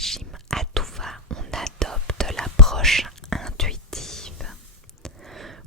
régime à tout va, on adopte l'approche intuitive.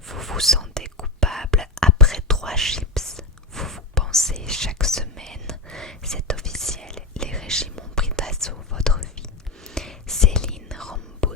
Vous vous sentez coupable après 3 chips. Vous pensez chaque semaine. C'est officiel, les régimes ont pris d'assaut votre vie. Céline Rombouts,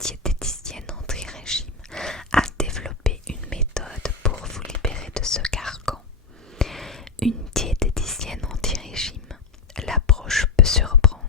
diététicienne anti-régime, a développé une méthode pour vous libérer de ce carcan. Une diététicienne anti-régime. L'approche peut surprendre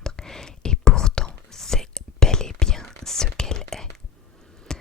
et pourtant c'est bel et bien ce qu'elle est.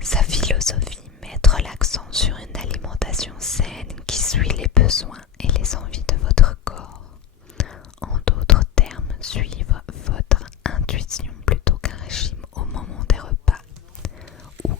Sa philosophie, mettre l'accent sur une alimentation saine qui suit les besoins et les envies de votre corps. En d'autres termes, suivre votre intuition plutôt qu'un régime au moment des repas. Ou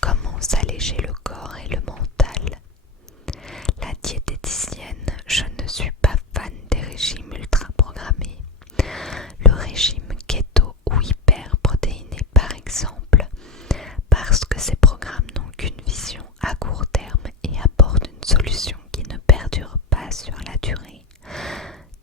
comment s'alléger le corps et le mental. La diététicienne, je ne suis pas fan des régimes ultra programmés. Le régime keto ou hyperprotéiné par exemple, parce que ces programmes n'ont qu'une vision à court terme et apportent une solution qui ne perdure pas sur la durée.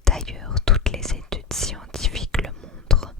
D'ailleurs, toutes les études scientifiques le montrent,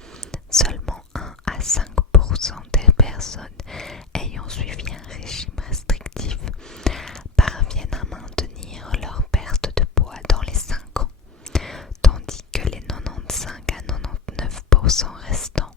seulement 1 à 5% des personnes ayant suivi un régime restrictif parviennent à maintenir leur perte de poids dans les 5 ans, tandis que les 95 à 99% restants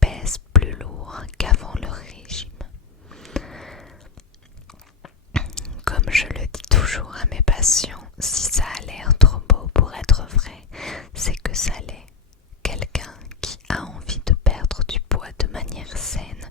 pèsent plus lourd qu'avant leur régime. Comme je le dis toujours à mes patients, si ça a l'air trop beau pour être vrai, c'est que ça l'est. Quelqu'un qui a envie de perdre du poids de manière saine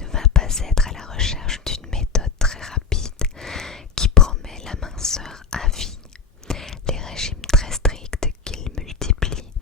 ne va pas être à la recherche d'une méthode très rapide qui promet la minceur à vie. Les régimes très stricts qu'ils multiplient,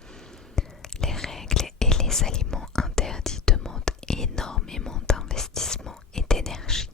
les règles et les aliments interdits demandent énormément d'investissement et d'énergie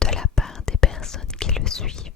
de la part des personnes qui le suivent.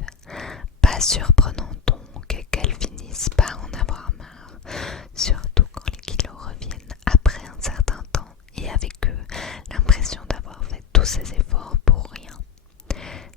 Pas surprenant donc qu'elles finissent par en avoir marre, surtout quand les kilos reviennent après un certain temps et avec eux l'impression d'avoir fait tous ces efforts pour rien.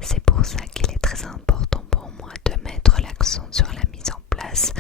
C'est pour ça qu'il est très important pour moi de mettre l'accent sur la mise en place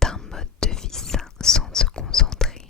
d'un mode de vie sain sans se concentrer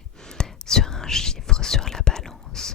sur un chiffre sur la balance.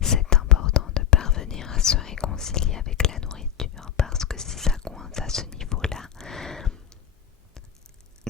C'est important de parvenir à se réconcilier avec la nourriture parce que si ça coince à ce niveau-là,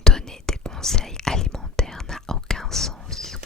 donner des conseils alimentaires n'a aucun sens.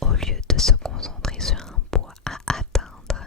Au lieu de se concentrer sur un poids à atteindre,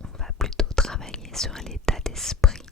on va plutôt travailler sur l'état d'esprit,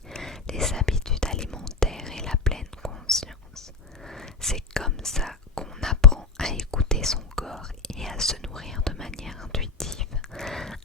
les habitudes alimentaires et la pleine conscience. C'est comme ça qu'on apprend à écouter son corps et à se nourrir de manière intuitive.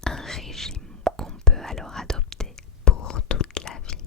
Un régime qu'on peut alors adopter pour toute la vie.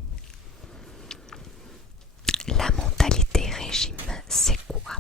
La mentalité régime, c'est quoi?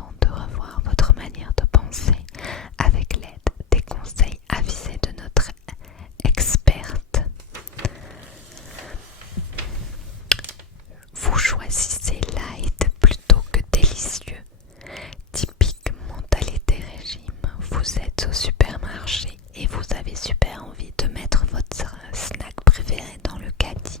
Vous êtes au supermarché et vous avez super envie de mettre votre snack préféré dans le caddie.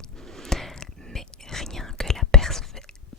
Mais rien que la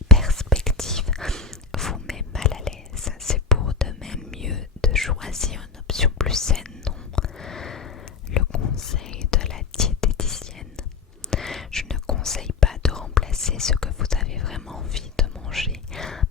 perspective vous met mal à l'aise. C'est pour de même mieux de choisir une option plus saine, non? Le conseil de la diététicienne. Je ne conseille pas de remplacer ce que vous avez vraiment envie de manger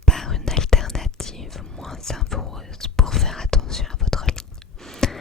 par une alternative moins savoureuse pour faire attention à votre ligne.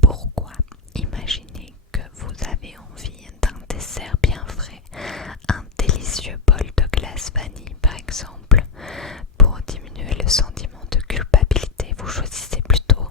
Pourquoi? Imaginez que vous avez envie d'un dessert bien frais, un délicieux bol de glace vanille par exemple. Pour diminuer le sentiment de culpabilité, vous choisissez plutôt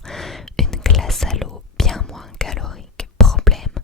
une glace à l'eau bien moins calorique. Problème,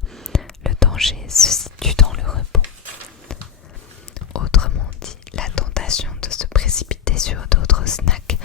le danger se situe dans le rebond. Autrement dit, la tentation de se précipiter sur d'autres snacks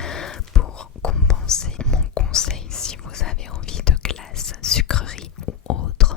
pour compenser. Mon conseil, si vous avez envie de glace, sucrerie ou autre,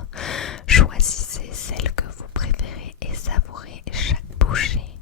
choisissez celle que vous préférez et savourez chaque bouchée.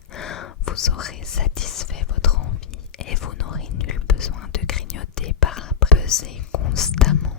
Vous aurez satisfait votre envie et vous n'aurez nul besoin de grignoter par après. Pesez constamment.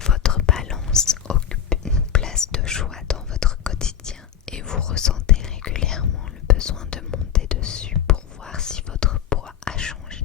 Votre balance occupe une place de choix dans votre quotidien et vous ressentez régulièrement le besoin de monter dessus pour voir si votre poids a changé.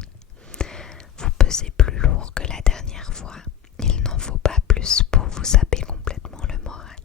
Vous pesez plus lourd que la dernière fois. Il n'en faut pas plus pour vous saper complètement le moral.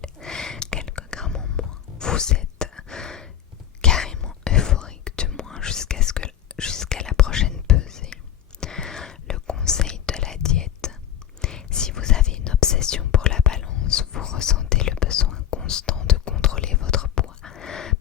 Quelques grammes en moins. Vous êtes carrément euphorique, du moins jusqu'à la prochaine pesée. Le conseil de la diète. Si vous avez une obsession pour la balance, vous ressentez le besoin constant de contrôler votre poids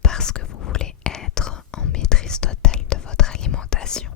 parce que vous voulez être en maîtrise totale de votre alimentation.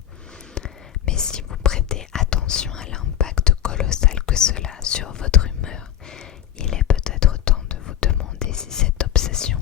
Mais si vous prêtez attention à l'impact colossal que cela a sur votre humeur, il est peut-être temps de vous demander si cette obsession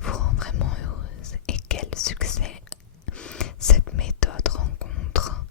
vous rend vraiment heureuse et quel succès cette méthode rencontre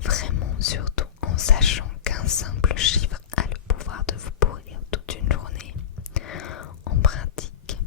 vraiment, surtout en sachant qu'un simple chiffre a le pouvoir de vous pourrir toute une journée. En pratique,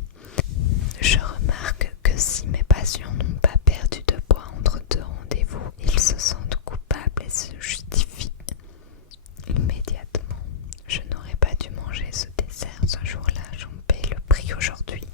je remarque que si mes patients n'ont pas perdu de poids entre deux rendez-vous, ils se sentent coupables et se justifient immédiatement. Je n'aurais pas dû manger ce dessert ce jour-là, j'en paie le prix aujourd'hui.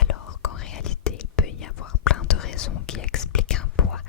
Alors qu'en réalité, il peut y avoir plein de raisons qui expliquent un poids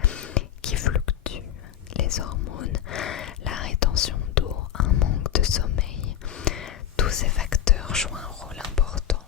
qui fluctue. Les hormones, la rétention d'eau, un manque de sommeil, tous ces facteurs jouent un rôle important.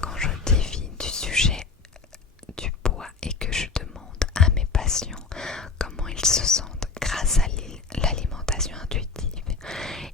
Quand je dévie du sujet du poids et que je demande à mes patients comment ils se sentent grâce à l'alimentation intuitive,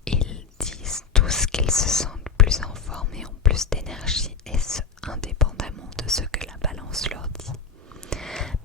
ils disent tous qu'ils se sentent plus en forme et ont plus d'énergie, et ce, indépendamment de ce que la balance leur dit.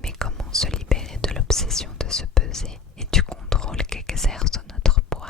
Mais comment se libérer de l'obsession de se peser et du contrôle qu'exerce notre poids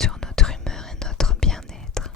sur notre humeur et notre bien-être?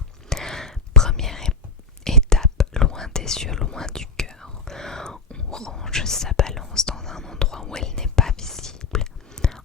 Première étape, loin des yeux, loin du cœur. On range sa balance dans un endroit où elle n'est pas visible.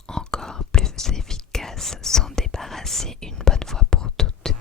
Encore plus efficace, s'en débarrasser une bonne fois pour toutes.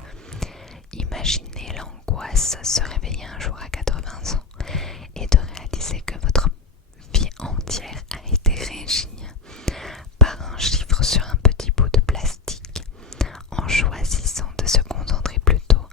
Imaginez l'angoisse, se réveiller un jour à 80 ans et de réaliser que votre vie entière a été régie par un chiffre sur un petit bout de plastique, en choisissant de se concentrer plutôt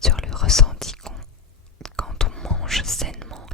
sur le ressenti quand on mange sainement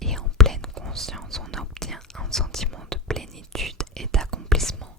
et en pleine conscience. On obtient un sentiment de plénitude et d'accomplissement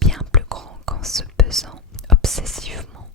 bien plus grand qu'en se pesant obsessivement.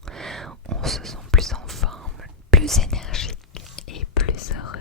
On se sent plus en forme, plus énergique et plus heureux.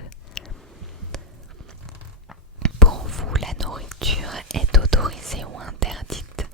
Pour vous, la nourriture est autorisée ou interdite?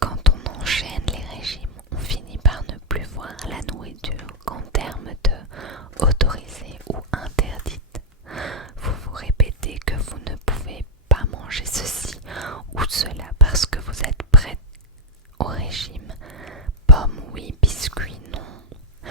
Quand on enchaîne les régimes, on finit par ne plus voir la nourriture qu'en termes de autorisée ou interdite. Vous vous répétez que vous ne pouvez pas manger ceci ou cela parce que vous êtes prêt au régime. Pommes oui, biscuits non.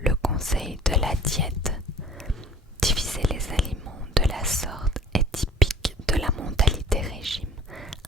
Le conseil de la diète. Diviser les aliments de la sorte est typique de la mentalité régime.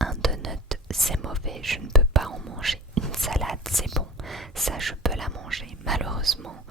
Un donut, c'est mauvais, je ne peux pas en manger. Une salade, c'est bon, ça je peux la manger. Malheureusement,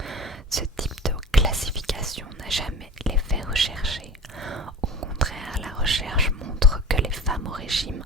ce type de classification n'a jamais l'effet recherché. Au contraire, la recherche montre que les femmes au régime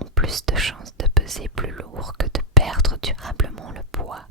ont plus de chances de peser plus lourd que de perdre durablement le poids.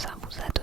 ça vous a